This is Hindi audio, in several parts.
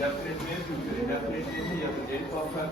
इंडेफिनिट में फ्यूचर इंडेफिनिट में या फिर टेंस ऑफ का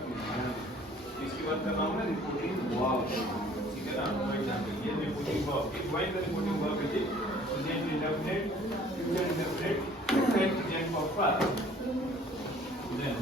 इसकी बात कर रहा हूं मैं रिपोर्टिंग वर्ब, ठीक है ना। फॉर एग्जांपल ये reporting verb, it wise the reporting verb is present indefinite, future indefinite and tense of का। Then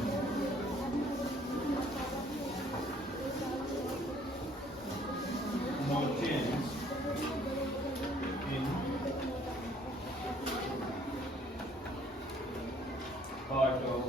no change in part of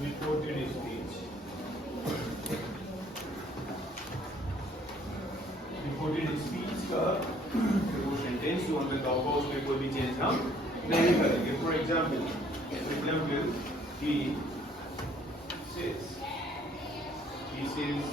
reported speech. Reported speech का जो सेंटेंस जो हमने कहा होगा उसमें कोई भी चेंज हम नहीं करेंगे। For example he says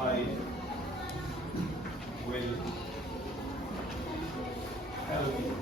I will help you.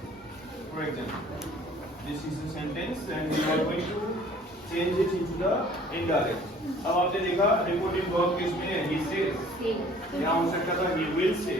For example, this is a sentence and we are going to change it into the indirect. अब आपने देखा reporting verb किसमें है? He says. यहाँ हो सकता था he will say.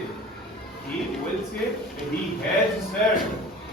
He will say. He has said.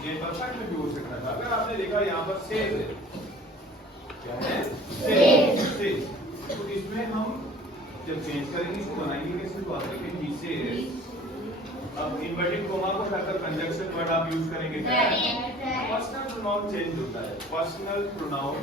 ये perfect में भी हो सकता था। अगर आपने देखा यहाँ पर says है। क्या है? says. तो इसमें हम जब चेंज करेंगे इसको बनाएंगे कैसे? तो आप देखें he says। अब इन्वर्टेड कोमा को हटाकर कंजंक्शन वर्ड आप यूज करेंगे क्या? पर्सनल प्रोनाउन चेंज होता है। पर्सनल प्रोनाउन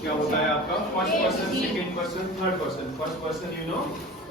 क्या होता है आपका? First person, second person, third person. First person you know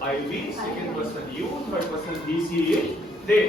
I we, second person you, third person he she it they।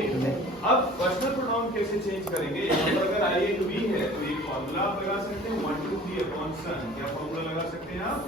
अब पर्सनल प्रोनाउन कैसे चेंज करेंगे? यहाँ पर अगर I and we है तो एक फॉर्मूला आप लगा सकते हैं 1 2 3 अपॉन सन। क्या फॉर्मूला लगा सकते हैं आप?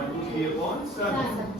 1 2 3 अपॉन सन।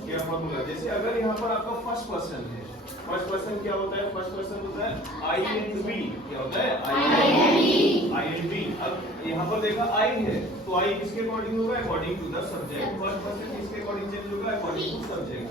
क्या फॉर्मूला? जैसे अगर यहाँ पर आपका फर्स्ट पर्सन है, फर्स्ट पर्सन क्या होता है? फर्स्ट पर्सन होता है I and we। क्या होता है? I and we। अब यहाँ पर देखा I है तो I किसके अकॉर्डिंग होगा? According to the subject. First person किसके अकॉर्डिंग चेंज होगा? According to subject.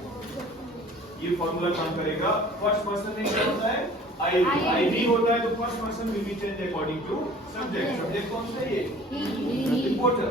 ये फॉर्मूला काम करेगा। फर्स्ट पर्सन में क्या होता है? I भी होता है तो first person will be change according to subject. Subject कौन सा है? ये reporter.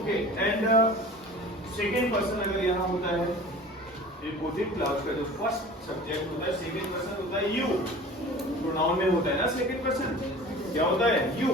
Okay and second person अगर यहाँ होता है रिपोर्टेड क्लास का जो फर्स्ट सब्जेक्ट होता है, सेकंड पर्सन होता है यू। प्रोनाउन में होता है ना सेकंड पर्सन, क्या होता है? यू।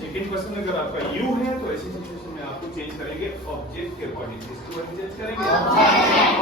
सेकंड पर्सन अगर आपका यू है तो ऐसी सिचुएशन में आपको चेंज करेंगे ऑब्जेक्ट के अकॉर्डिंग। किसको चेंज करेंगे?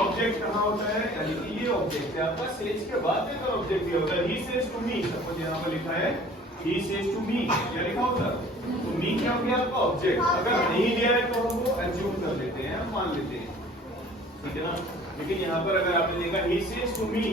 ऑब्जेक्ट कहाँ होता है? यानी कि ये ऑब्जेक्ट है आपका। सेज के बाद में अगर ऑब्जेक्ट दिया होता है he says to me, suppose यहाँ पर लिखा है he says to me, क्या लिखा होता है? तो me क्या हो गया आपका? ऑब्जेक्ट। अगर नहीं दिया है तो हम वो एज्यूम कर लेते हैं, मान लेते हैं, ठीक है ना। लेकिन यहाँ पर अगर आपने देखा he says to me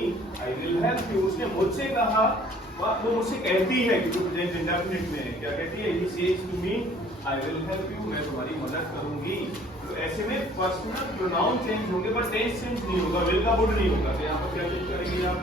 I will help you, उसने मुझसे कहा, वो मुझसे कहती है कि प्रेजेंट इंडेफिनिट में क्या कहती है? he says to me I will help you, मैं तुम्हारी मदद करूंगी। तो ऐसे में पर्सनल प्रोनाउन चेंज होंगे पर टेंस चेंज नहीं होगा, विल का वुड नहीं होगा। तो यहाँ पर क्या चेंज करेंगे आप?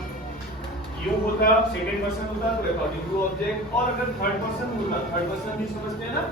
यू होता, सेकंड पर्सन होता तो अकॉर्डिंग टू ऑब्जेक्ट। और अगर थर्ड पर्सन होता, थर्ड पर्सन भी समझते हैं ना,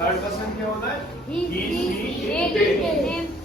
थर्ड पर्सन क्या होता है? he she it they।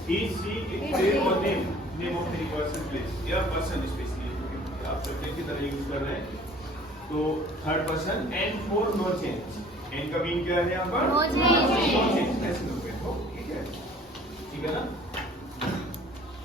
he she it they और name of the person place या पर्सन स्पेशली आप सब्जेक्ट की तरह यूज कर रहे हैं। तो third person and for no change. And का मीन क्या है यहाँ पर? No change. ऐसे लोगे तो ठीक है, ठीक है ना।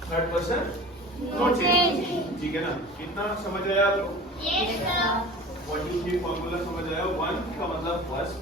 थर्ड पर्सन नो चेंज, ठीक है ना। कितना समझ आया आपको? Yes sir. 1 2 3 फार्मूला समझ आया? 1 का मतलब फर्स्ट,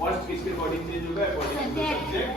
फर्स्ट किसके अकॉर्डिंग चेंज होगा? According to subject.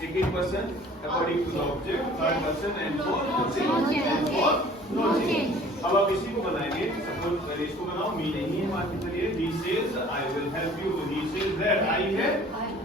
Second person according to the object. Third person and for no change. अब आप इसी को बनाएंगे। सपोज इसको बनाओ मी नहीं है, मान के चलिए he says I will help you, he says that I है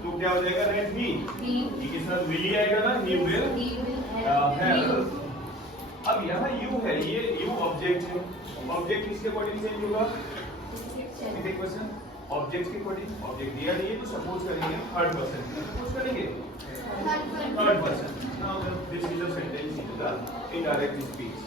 तो क्या हो जाएगा? that he के साथ will ही आएगा ना, he will help। अब यहाँ you है, ये you ऑब्जेक्ट है। ऑब्जेक्ट किसके अकॉर्डिंग चेंज होगा? सेकंड पर्सन ऑब्जेक्ट के अकॉर्डिंग। ऑब्जेक्ट दिया नहीं है तो सपोज करेंगे थर्ड पर्सन, सपोज करेंगे third person. Now this is a sentence in the indirect speech.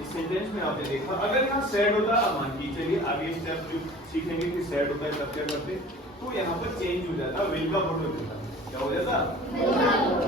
इस सेंटेंस में आपने देखा अगर यहाँ सैड होता, मान के चलिए आगे स्टेप जो सीखेंगे कि सैड होता है तब क्या करते, तो यहाँ पर चेंज हो जाता, विल का वुड हो जाता। क्या हो जाता?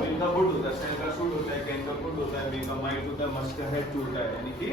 विल का वुड होता है, सैड का शुड होता है, कैन का कुड होता है, मे का माइट होता है, मस्ट का हैड टू होता है। यानी कि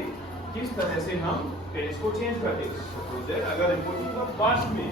किस तरह से हम टेंस को चेंज करते हैं। सपोज दैट अगर रिपोर्टिंग वर्ब पास्ट में,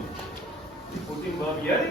रिपोर्टिंग वर्ब यार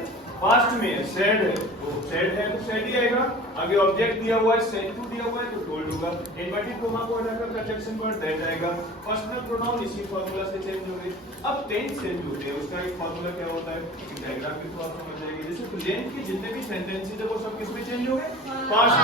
पास्ट में सैड है तो सैड है तो सैड ही आएगा। आगे ऑब्जेक्ट दिया हुआ है, सेड टू दिया हुआ है तो टोल्ड होगा। इन्वर्टेड कोमा को हटाकर कंजंक्शन वर्ड दैट आएगा। पर्सनल प्रोनाउन इसी फार्मूला से चेंज होंगे। अब टेंस चेंज होते हैं, उसका एक फॉर्मूला क्या होता है, डायग्राम के थ्रू आप समझ जाएंगे। जैसे प्रेजेंट के जितने भी सेंटेंसेस है वो सब किसमें चेंज हो गए, past.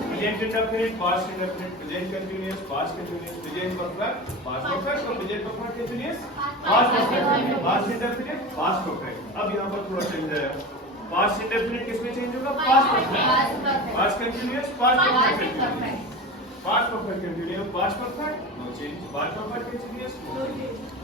Present indefinite, past indefinite, present continuous, past continuous, present perfect, past perfect, और present perfect continuous, past perfect, past indefinite, past perfect. अब यहाँ पर थोड़ा चेंज आया, पास्ट इंडेफिनिट किसमें चेंज होगा, past perfect, past continuous, past perfect, past perfect continuous, past perfect, no change, past perfect continuous, no change.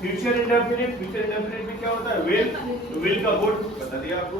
Future indefinite, future indefinite में क्या होता है, विल, तो विल का वुड बता दिया आपको।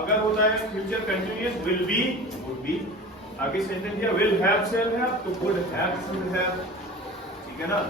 अगर होता है future continuous, will be, would be. आगे सेंटेंस दिया, विल हैव, शैल हैव, तो वुड हैव, शुड हैव, ठीक है ना।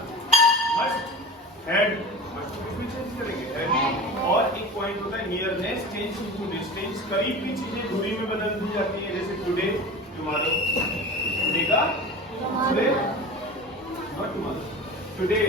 मस्ट, हैड, मस्ट को भी चेंज करेंगे, हैड। और एक पॉइंट होता है नियरनेस चेंज इनटू डिस्टेंस, करीब की चीजें दूरी में बदल दी जाती है। जैसे टुडे, टुमारो, टुडे का टुडे, नॉट टुमारो, टुडे,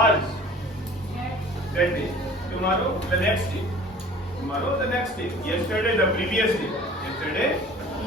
आज, that day, tomorrow the next day, tomorrow the next day, yesterday the previous day, yesterday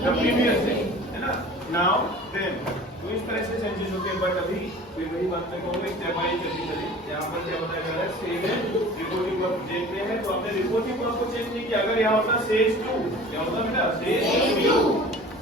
the previous day, है ना। now then, तो इस तरह से चेंजेस होते हैं। बट अभी फिर वही बात मैं कहूँगा स्टेप बाय स्टेप। यहाँ पर क्या बताया जा रहा है, सेम है, रिपोर्टिंग वर्ब देखते हैं तो आपने रिपोर्टिंग वर्ब को चेंज नहीं किया। अगर यहाँ होता सेज टू, क्या होता बेटा, सेज टू,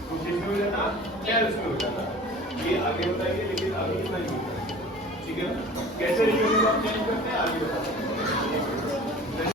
तो किसमें हो जाता, टेल्स में हो जाता। ये आगे बताएंगे लेकिन अभी नहीं होता, ठीक है। कैसे रिपोर्टिंग वर्ब चेंज करते हैं आगे बताते हैं।